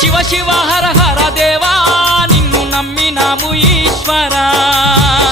శివ శివ హర హర దేవా నిన్ను నమ్మినాము ఈశ్వరా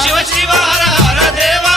శివ శివ హర హర దేవా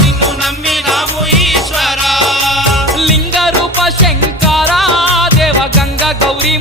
నిన్ను నమ్మినాము ఈశ్వరా లింగ రూప శంకరా దేవ గంగ గౌరీ